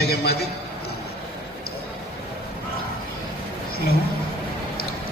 మాది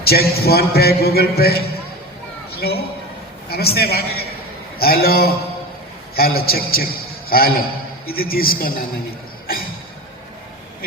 check PhonePe Google Pay. Hello నమస్తే బాగా hello hello check check hello ఇది తీసుకున్నాను నీకు.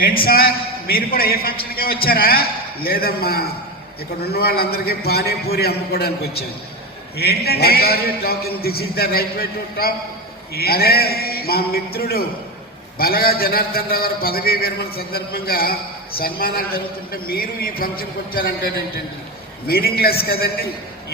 ఏంటి సార్ మీరు కూడా ఏ ఫంక్షన్కే వచ్చారా? లేదమ్మా, ఇక్కడ ఉన్న వాళ్ళందరికీ పానీపూరి అమ్ముకోవడానికి వచ్చాను. ఏంటండి talking this is the right way to talk. అరే మా మిత్రుడు బలగా జనార్దన్ రావు గారు పదవీ విరమణ సందర్భంగా సన్మానాలు జరుగుతుంటే మీరు ఈ ఫంక్షన్కి వచ్చారంటే ఏంటండి? మీనింగ్లెస్ కదండి.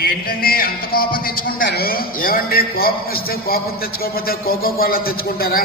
ఏంటండి అంత కోపం తెచ్చుకుంటారు? ఏమండి, కోపం వస్తే కోపం తెచ్చుకోకపోతే కోకో కోలా తెచ్చుకుంటారా?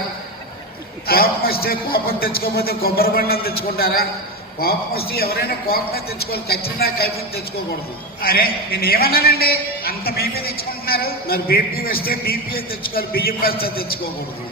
కోపం వస్తే కోపం తెచ్చుకోకపోతే కొబ్బరి బండం తెచ్చుకుంటారా? కోపం వస్తే ఎవరైనా కోపమే తెచ్చుకోవాలి, ఖచ్చితంగా కైపం తెచ్చుకోకూడదు. అరే నేను ఏమన్నానండి? అంత బీపీ తెచ్చుకుంటున్నారు. మరి బీపీ వస్తే బీపీ తెచ్చుకోవాలి, బియ్యం వస్తే తెచ్చుకోకూడదు.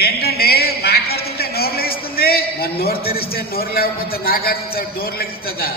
ఏంటండి మాట్లాడుతుంటే నోరు లేస్తుంది? మరి నోరు తెరిస్తే నోరు లేకపోతే నాగార్జున డోర్ లెగిస్తుందా?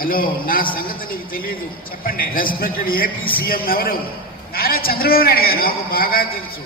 హలో, నా సంగతి నీకు తెలియదు. చెప్పండి. రెస్పెక్టెడ్ ఏపీ సీఎం ఎవరు? నారా చంద్రబాబు నాయుడు గారు. నాకు బాగా తెలుసు.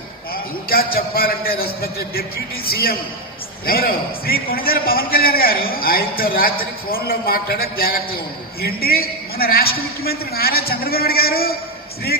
ఇంకా చెప్పాలంటే రెస్పెక్టెడ్ డిప్యూటీ సీఎం ఎవరు? శ్రీ కొణిదెల పవన్ కళ్యాణ్ గారు. ఆయనతో రాత్రి ఫోన్ లో మాట్లాడే జాగ్రత్తగా ఉంది. ఏంటి మన రాష్ట్ర ముఖ్యమంత్రి నారా చంద్రబాబు నాయుడు గారు శ్రీ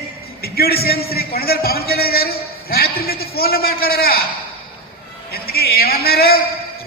డిప్యూటీ సీఎం శ్రీ కొణిదెల పవన్ కళ్యాణ్ గారు రాత్రి మీద ఫోన్ లో మాట్లాడారా? ఎందుకు ఏమన్నారు?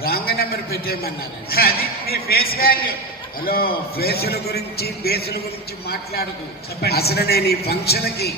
రాంగ్ నెంబర్ పెట్టేయమన్నారు. అది మీ ఫేస్ వాల్యూ. హలో, ఫేసుల గురించి బేసుల గురించి మాట్లాడదు. చెప్పండి. అసలు నేను ఈ ఫంక్షన్ కి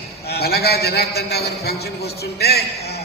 బలగా జనార్దన్ రావు గారి ఫంక్షన్ కి వస్తుంటే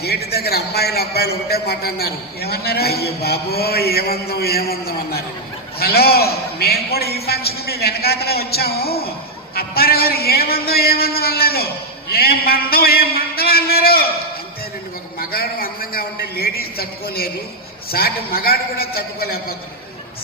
గేటు దగ్గర అమ్మాయిలు అబ్బాయిలు ఒకటే మాట అన్నారు. ఏమన్నారు? అయ్యో బాబో ఏమందం ఏమందం అన్నారు. హలో, మేము కూడా ఈ ఫంక్షన్ మీ వెనకాతలే వచ్చాము. అబ్బారావు గారు ఏమందం అనలేదు, ఏం మందం అన్నారు. అంతేనండి, ఒక మగాడు అందంగా ఉంటే లేడీస్ తట్టుకోలేరు, సాటి మగాడు కూడా తట్టుకోలేకపోతున్నాడు.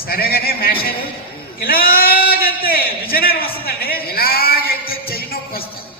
సరేగానే మేషారు ఇలాగంటే విజయనగరం వస్తుందండి. ఇలాగైతే చెయ్యి నొప్పి వస్తుంది,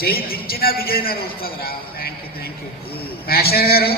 చెయ్యి దించినా విజయనగరం వస్తుందిరా. థ్యాంక్ యూ మేషారు గారు,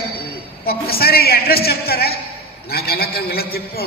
ఒక్కసారి ఈ అడ్రస్ చెప్తారా? నాకు ఎలా ఇలా తిప్పు.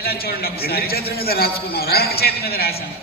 ఇలా చూడండి రెండు ఒకసారి. చేతుల మీద రాసుకున్నారా? చేతి మీద రాశాను.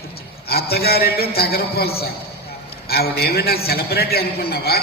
అత్తగారిల్లు తగరపోల్సా. ఆవిడ ఏమైనా సెలబ్రిటీ అనుకున్నావా?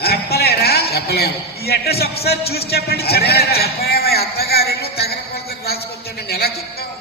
చెప్పలేరా? చెప్పలేము. ఈ అడ్రస్ ఒకసారి చూసి చెప్పండి. అరే చెప్పలేరా? చెప్పలేమా? అత్తగారిల్లు తగరపోల్సని రాసుకొచ్చాడు, ఎలా చెప్తావు?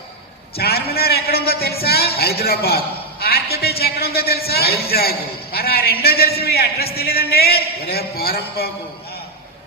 చార్మినార్ ఎక్కడుందో తెలుసా? హైదరాబాద్. ఆర్కే బీచ్ ఎక్కడుందో తెలుసా? వైజాగ్. మరి ఆ రెండో తెలిసిన ఈ అడ్రస్ తెలియదండి. ఒరే పోరంబాబు,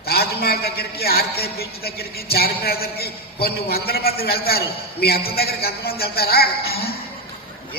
తాజ్ మహల్ దగ్గరికి, ఆర్కే బీచ్ దగ్గరికి, చార్మినార్ దగ్గరికి కొన్ని వందల మంది వెళ్తారు. మీ అత్త దగ్గరికి ఎంతమంది వెళ్తారా?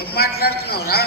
ఏం మాట్లాడుతున్నావురా?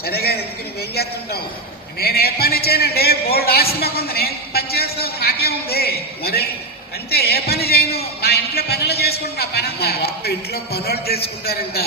సరేగా, ఎందుకు నువ్వేం చేస్తుంటావు? నేను ఏ పని చేయనండి, బోల్డ్ ఆశ్రమం ఉంది, నేను పని చేస్తాను, నాకేముంది. మరి అంతే, ఏ పని చేయను, మా ఇంట్లో పనులు చేసుకుంటున్నా. పని మా బాబు ఇంట్లో పనులు చేసుకుంటారంట.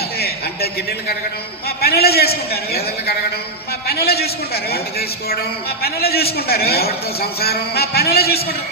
అంటే గిన్నెలు కడగడం మా పనులే చేసుకుంటారు, గేదెలు కడగడం మా పనులే చూసుకుంటారు, వంట చేసుకోవడం మా పనులే చూసుకుంటారు, ఎవరితో సంసారం మా పనులే చూసుకుంటారు.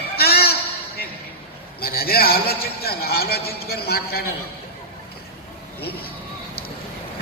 మరి అదే ఆలోచించాలి, ఆలోచించుకొని మాట్లాడాలి.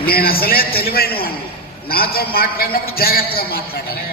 నేను అసలే తెలివైన వాడిని, నాతో మాట్లాడినప్పుడు జాగ్రత్తగా మాట్లాడాలి.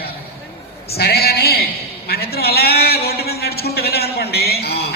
సరే గాని మన ఇద్దరం అలా రోడ్డు మీద నడుచుకుంటూ వెళ్ళామనుకోండి,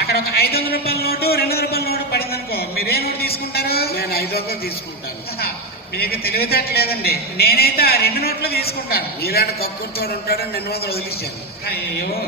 అక్కడ ఒక 500 రూపాయల నోటు 200 రూపాయల నోటు పడింది అనుకో, మీరే నోటు తీసుకుంటారు? నేను 500 తీసుకుంటాను. మీకు తెలివితేటలేదండి, నేనైతే ఆ 2 నోట్లు తీసుకుంటాను. మీలాంటి కక్కుర్తో ఉంటాడని 200 వదిలిస్తాను. అయ్యో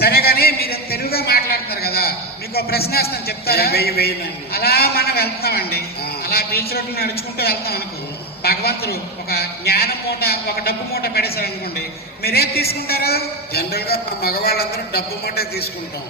సరే గాని మీరు తెలుగుగా మాట్లాడుతున్నారు కదా, మీకు ఒక ప్రశ్న వేస్తాను, చెప్తారా? వెయ్యి అలా మనం వెళ్తామండి, అలా బీచ్ రోడ్లు నడుచుకుంటూ వెళ్తాం అనుకో, భగవంతుడు ఒక జ్ఞానం మూట ఒక డబ్బు మూట పెడేశారు అనుకోండి, మీరేం తీసుకుంటారు? జనరల్ గా మా మగవాళ్ళందరూ డబ్బు మూటే తీసుకుంటాం.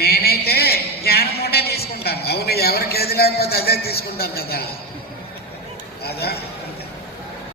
నేనైతే జ్ఞానం మూటే తీసుకుంటాను. అవును, ఎవరికి ఏది లేకపోతే అదే తీసుకుంటాం కదా.